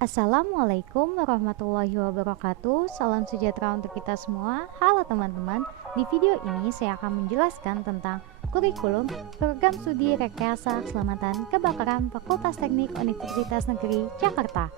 Assalamualaikum warahmatullahi wabarakatuh. Salam sejahtera untuk kita semua. Halo teman-teman, di video ini saya akan menjelaskan tentang kurikulum program studi rekayasa keselamatan kebakaran Fakultas Teknik Universitas Negeri Jakarta.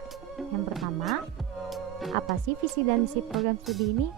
Yang pertama, apa sih visi dan misi program studi ini?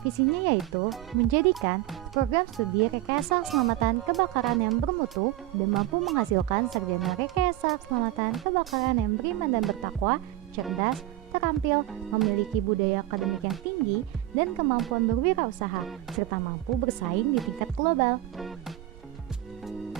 Visinya yaitu menjadikan program studi rekayasa keselamatan kebakaran yang bermutu dan mampu menghasilkan sarjana rekayasa keselamatan kebakaran yang beriman dan bertakwa, cerdas, terampil, memiliki budaya akademik yang tinggi, dan kemampuan berwirausaha, serta mampu bersaing di tingkat global.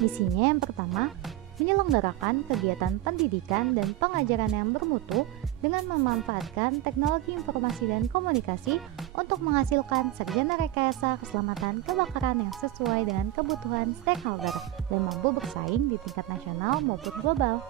Misinya yang pertama, menyelenggarakan kegiatan pendidikan dan pengajaran yang bermutu dengan memanfaatkan teknologi informasi dan komunikasi untuk menghasilkan sarjana rekayasa keselamatan kebakaran yang sesuai dengan kebutuhan stakeholder dan mampu bersaing di tingkat nasional maupun global.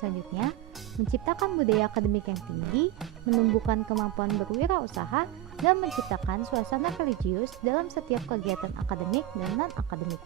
Selanjutnya, menciptakan budaya akademik yang tinggi, menumbuhkan kemampuan berwirausaha, dan menciptakan suasana religius dalam setiap kegiatan akademik dan non-akademik.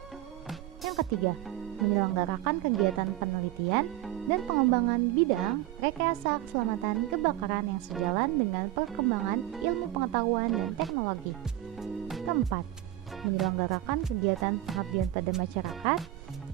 Yang ketiga, menyelenggarakan kegiatan penelitian dan pengembangan bidang rekayasa keselamatan kebakaran yang sejalan dengan perkembangan ilmu pengetahuan dan teknologi. Keempat, menyelenggarakan kegiatan pengabdian pada masyarakat.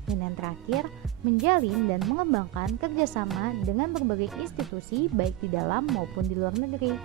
Dan yang terakhir, menjalin dan mengembangkan kerjasama dengan berbagai institusi baik di dalam maupun di luar negeri.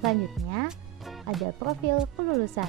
Selanjutnya, ada profil kelulusan.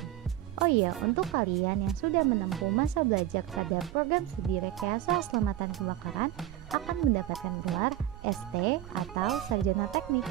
Oh iya, untuk kalian yang sudah menempuh masa belajar pada program studi rekayasa keselamatan kebakaran akan mendapatkan gelar ST atau Sarjana Teknik.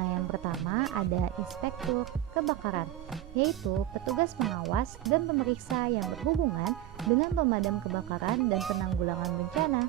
Nah, yang pertama ada Inspektur Kebakaran, yaitu petugas pengawas dan pemeriksa yang berhubungan dengan pemadam kebakaran dan penanggulangan bencana.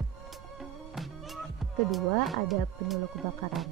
Kedua ada Penyuluh Kebakaran,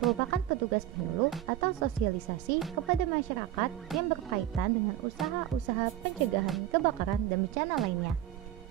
merupakan petugas penyuluh atau sosialisasi kepada masyarakat yang berkaitan dengan usaha-usaha pencegahan kebakaran dan bencana lainnya.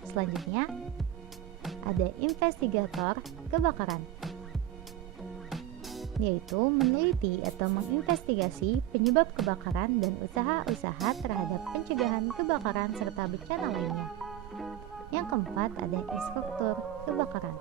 Selanjutnya, ada investigator kebakaran, yaitu meneliti atau menginvestigasi penyebab kebakaran dan usaha-usaha terhadap pencegahan kebakaran serta bencana lainnya. Yang keempat, ada instruktur kebakaran,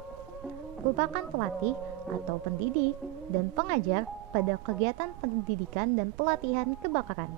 merupakan pelatih atau pendidik dan pengajar pada kegiatan pendidikan dan pelatihan kebakaran.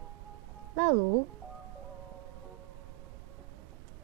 Lalu,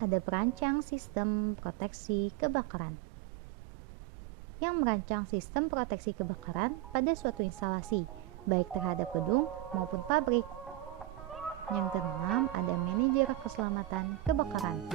ada perancang sistem proteksi kebakaran, yang merancang sistem proteksi kebakaran pada suatu instalasi, baik terhadap gedung maupun pabrik. Yang keenam, ada manajer keselamatan kebakaran,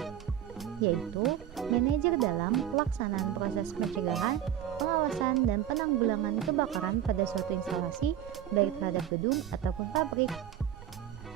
yaitu manajer dalam pelaksanaan proses pencegahan, pengawasan, dan penanggulangan kebakaran pada suatu instalasi, baik terhadap gedung ataupun pabrik.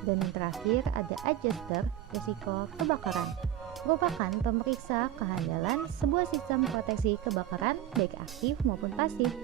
Dan yang terakhir ada adjuster risiko kebakaran, merupakan pemeriksa kehandalan sebuah sistem proteksi kebakaran baik aktif maupun pasif,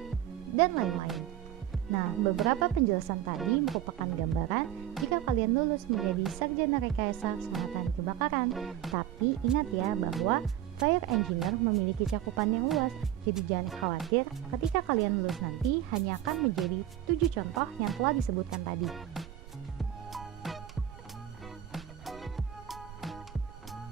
dan lain-lain. Nah, beberapa penjelasan tadi merupakan gambaran jika kalian lulus menjadi sarjana rekayasa keselamatan kebakaran. Tapi ingat ya bahwa fire engineer memiliki cakupan yang luas, jadi jangan khawatir ketika kalian lulus nanti hanya akan menjadi 7 contoh yang telah disebutkan tadi.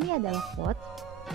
Ini adalah quote,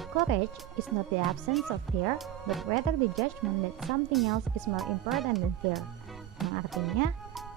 "Courage is not the absence of fear, but rather the judgment that something else is more important than fear." Yang artinya,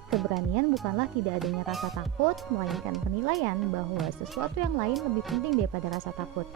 keberanian bukanlah tidak adanya rasa takut, melainkan penilaian bahwa sesuatu yang lain lebih penting daripada rasa takut.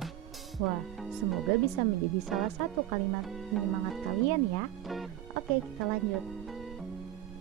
Wah, semoga bisa menjadi salah satu kalimat penyemangat kalian ya. Oke, kita lanjut.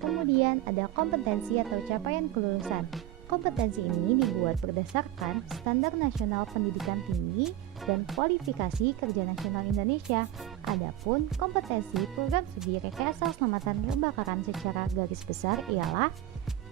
Kemudian ada kompetensi atau capaian kelulusan. Kompetensi ini dibuat berdasarkan Standar Nasional Pendidikan Tinggi dan Kualifikasi Kerja Nasional Indonesia. Adapun kompetensi program studi rekayasa keselamatan kebakaran secara garis besar ialah: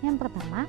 yang pertama,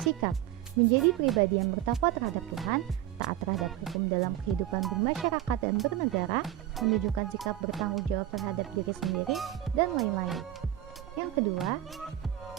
sikap menjadi pribadi yang bertakwa terhadap Tuhan, taat terhadap hukum dalam kehidupan bermasyarakat dan bernegara, menunjukkan sikap bertanggung jawab terhadap diri sendiri, dan lain-lain. Yang kedua,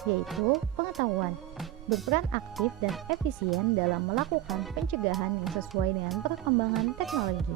yaitu pengetahuan, berperan aktif dan efisien dalam melakukan pencegahan yang sesuai dengan perkembangan teknologi.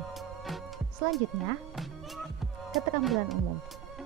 Selanjutnya, keterampilan umum.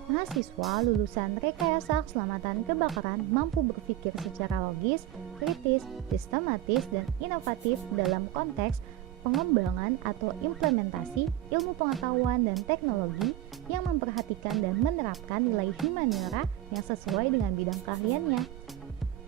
Mahasiswa lulusan rekayasa keselamatan kebakaran mampu berpikir secara logis, kritis, sistematis, dan inovatif dalam konteks pengembangan atau implementasi ilmu pengetahuan dan teknologi yang memperhatikan dan menerapkan nilai humaniora yang sesuai dengan bidang keahliannya.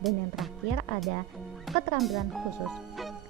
Dan yang terakhir ada keterampilan khusus.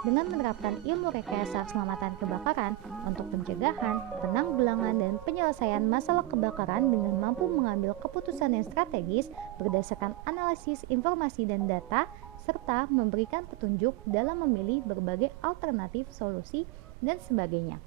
Dengan menerapkan ilmu rekayasa keselamatan kebakaran untuk pencegahan, penanggulangan, dan penyelesaian masalah kebakaran dengan mampu mengambil keputusan yang strategis berdasarkan analisis informasi dan data, serta memberikan petunjuk dalam memilih berbagai alternatif solusi dan sebagainya.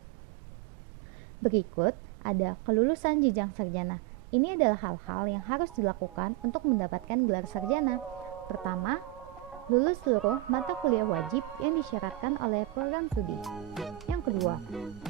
Berikut ada kelulusan jenjang sarjana. Ini adalah hal-hal yang harus dilakukan untuk mendapatkan gelar sarjana. Pertama, lulus seluruh mata kuliah wajib yang disyaratkan oleh program studi. Yang kedua,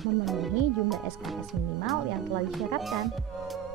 memenuhi jumlah SKS minimal yang telah disyaratkan.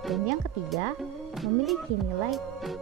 Dan yang ketiga, memiliki nilai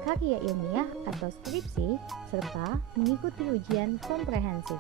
karya ilmiah atau skripsi serta mengikuti ujian komprehensif.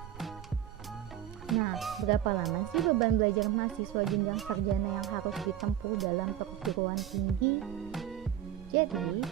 Nah, berapa lama sih beban belajar mahasiswa jenjang sarjana yang harus ditempuh dalam perguruan tinggi? Jadi,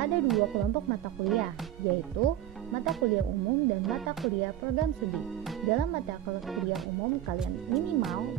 ada dua kelompok mata kuliah, yaitu mata kuliah umum dan mata kuliah program studi. Dalam mata kuliah umum, kalian minimal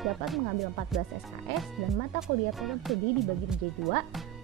dapat mengambil 14 SKS, dan mata kuliah program studi dibagi menjadi dua,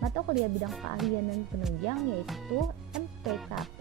mata kuliah bidang keahlian dan penunjang yaitu MPKP,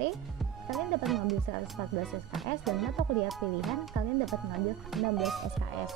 kalian dapat mengambil 114 SKS, dan mata kuliah pilihan kalian dapat mengambil 16 SKS.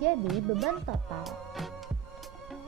Jadi beban total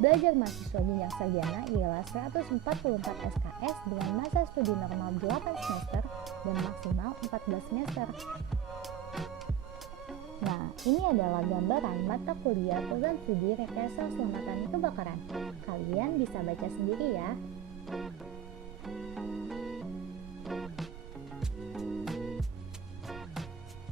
belajar mahasiswa jenjang sarjana ialah 144 SKS dengan masa studi normal 8 semester dan maksimal 14 semester. Nah, ini adalah gambaran mata kuliah program studi rekayasa keselamatan kebakaran. Kalian bisa baca sendiri ya.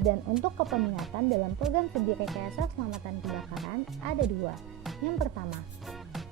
Dan untuk kepeminatan dalam program studi rekayasa keselamatan kebakaran ada dua. Yang pertama,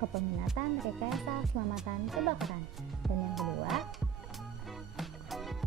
kepeminatan rekayasa keselamatan kebakaran. Dan yang kedua,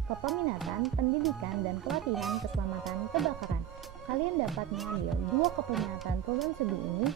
kepeminatan pendidikan dan pelatihan keselamatan kebakaran. Kalian dapat mengambil dua kepeminatan program studi ini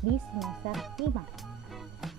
di semester 5.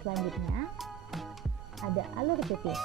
Selanjutnya, ada alur cuti.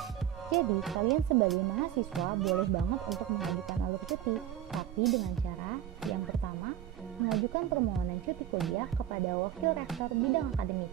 Jadi, kalian sebagai mahasiswa boleh banget untuk mengajukan alur cuti, tapi dengan cara yang pertama, mengajukan permohonan cuti kuliah kepada wakil rektor bidang akademik.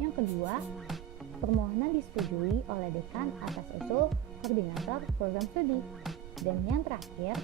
Yang kedua, permohonan disetujui oleh dekan atas usul koordinator program studi. Dan yang terakhir,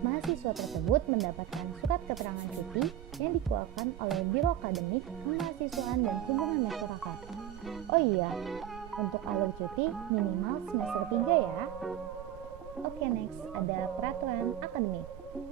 mahasiswa tersebut mendapatkan surat keterangan cuti yang dikeluarkan oleh Biro Akademik, Kemahasiswaan dan Hubungan Masyarakat. Oh iya, untuk alur cuti minimal semester 3 ya. Oke, next ada peraturan akademik.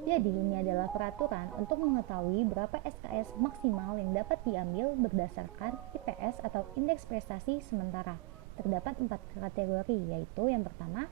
Jadi ini adalah peraturan untuk mengetahui berapa SKS maksimal yang dapat diambil berdasarkan IPS atau indeks prestasi sementara. Terdapat 4 kategori, yaitu yang pertama,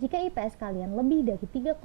jika IPS kalian lebih dari 3,5,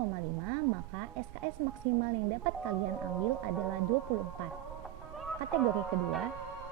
maka SKS maksimal yang dapat kalian ambil adalah 24. Kategori kedua,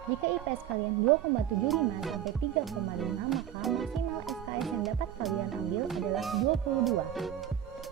jika IPS kalian 2,75 sampai 3,5, maka maksimal SKS yang dapat kalian ambil adalah 22.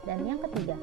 Dan yang ketiga,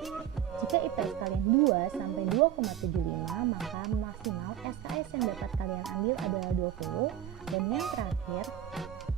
jika IPS kalian 2 sampai 2,75, maka maksimal SKS yang dapat kalian ambil adalah 20. Dan yang terakhir,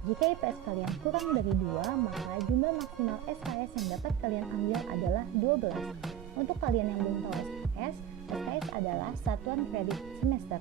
jika IPS kalian kurang dari 2, maka jumlah maksimal SKS yang dapat kalian ambil adalah 12. Untuk kalian yang belum tahu SKS adalah satuan kredit semester.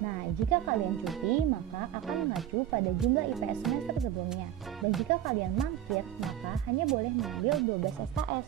Nah, jika kalian cuti, maka akan mengacu pada jumlah IPS semester sebelumnya. Dan jika kalian mangkir, maka hanya boleh mengambil 12 SKS.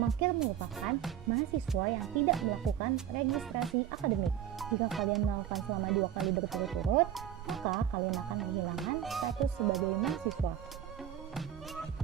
Mangkir merupakan mahasiswa yang tidak melakukan registrasi akademik. Jika kalian melakukan selama 2 kali berturut-turut, maka kalian akan kehilangan status sebagai mahasiswa.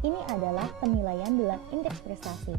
Ini adalah penilaian dalam indeks prestasi.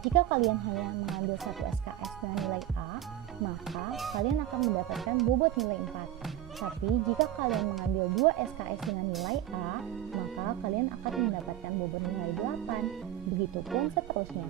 Jika kalian hanya mengambil 1 SKS dengan nilai A, maka kalian akan mendapatkan bobot nilai 4. Tapi jika kalian mengambil 2 SKS dengan nilai A, maka kalian akan mendapatkan bobot nilai 8. Begitupun seterusnya.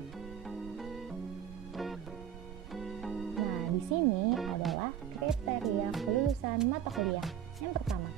Nah, di sini adalah kriteria kelulusan mata kuliah. Yang pertama,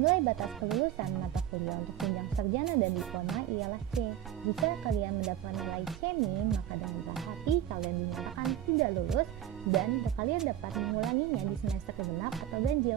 nilai batas kelulusan mata kuliah untuk jenjang sarjana dan diploma ialah C. Jika kalian mendapatkan nilai C-, maka dengan berat hati kalian dinyatakan tidak lulus dan kalian dapat mengulanginya di semester genap atau ganjil.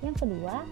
Yang kedua,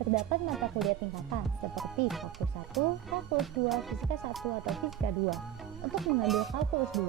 terdapat mata kuliah tingkatan seperti kalkulus 1, kalkulus 2, fisika 1, atau fisika 2. Untuk mengambil kalkulus 2,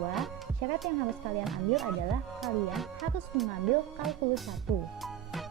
syarat yang harus kalian ambil adalah kalian harus mengambil kalkulus 1.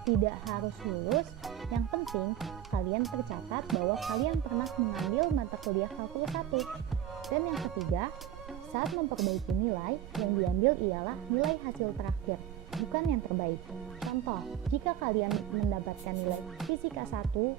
Tidak harus lulus, yang penting kalian tercatat bahwa kalian pernah mengambil mata kuliah kalkulus 1. Dan yang ketiga, saat memperbaiki nilai, yang diambil ialah nilai hasil terakhir, bukan yang terbaik. Contoh, jika kalian mendapatkan nilai fisika 1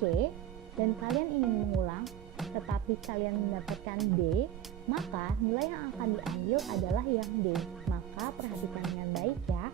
C dan kalian ingin mengulang tetapi kalian mendapatkan D, maka nilai yang akan diambil adalah yang D. Maka perhatikan dengan baik ya.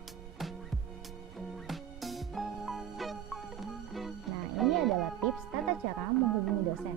Nah, ini adalah tips tata cara menghubungi dosen.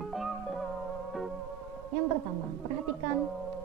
Yang pertama, perhatikan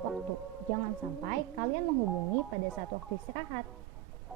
waktu. Jangan sampai kalian menghubungi pada saat waktu istirahat.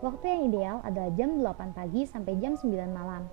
Waktu yang ideal adalah jam 8 pagi sampai jam 9 malam.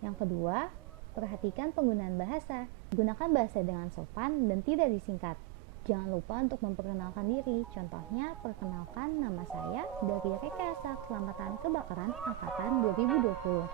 Yang kedua, perhatikan penggunaan bahasa. Gunakan bahasa dengan sopan dan tidak disingkat. Jangan lupa untuk memperkenalkan diri. Contohnya, perkenalkan nama saya dari Rekayasa Keselamatan Kebakaran Angkatan 2020.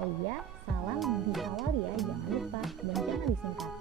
Oh iya, salam di awal ya, jangan lupa dan jangan disingkat.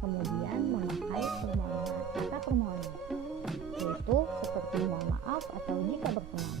Kemudian memakai kata permohonan, yaitu seperti mohon maaf atau jika berkenan.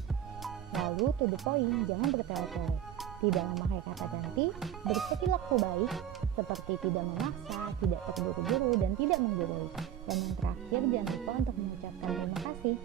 Lalu to the point, jangan bertele-tele. Tidak memakai kata ganti, berperilaku baik seperti tidak memaksa, tidak terburu-buru, dan tidak menggurui. Dan yang terakhir, jangan lupa untuk mengucapkan terima kasih.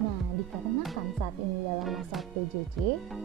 Nah, dikarenakan saat ini dalam masa PJJ,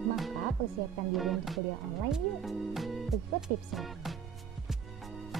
maka persiapkan diri untuk kuliah online yuk. Berikut tipsnya.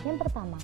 Yang pertama,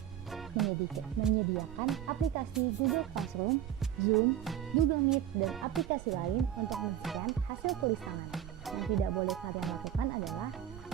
menyediakan aplikasi Google Classroom, Zoom, Google Meet, dan aplikasi lain untuk men-scan hasil tulis tangan. Yang tidak boleh kalian lakukan adalah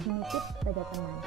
menitip pada teman.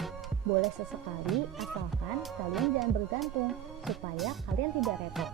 Boleh sesekali, asalkan kalian jangan bergantung, supaya kalian tidak repot.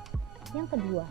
Yang kedua,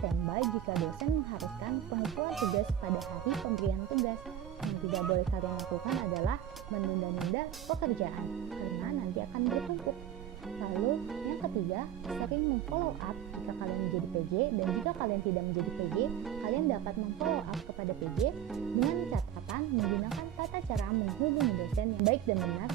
standby jika dosen mengharuskan pengumpulan tugas pada hari pemberian tugas. Yang tidak boleh kalian lakukan adalah menunda-nunda pekerjaan, karena nanti akan bertumpuk. Lalu, yang ketiga, sering memfollow up jika kalian menjadi PJ, dan jika kalian tidak menjadi PJ, kalian dapat memfollow up kepada PJ dengan catatan menggunakan tata cara menghubungi dosen yang baik dan benar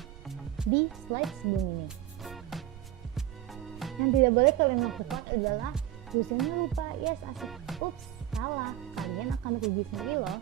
di slide sebelum ini. Yang tidak boleh kalian lakukan adalah dosennya lupa, yes, asik, ups, salah, kalian akan rugi sendiri loh.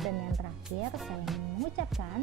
Dan yang terakhir, saya ingin mengucapkan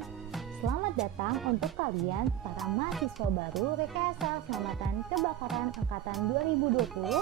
selamat datang untuk kalian para mahasiswa baru Rekayasa Keselamatan Kebakaran Angkatan 2020.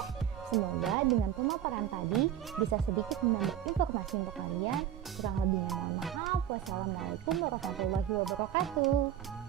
Semoga dengan pemaparan tadi bisa sedikit menambah informasi untuk kalian. Kurang lebihnya mohon maaf. Wassalamualaikum warahmatullahi wabarakatuh.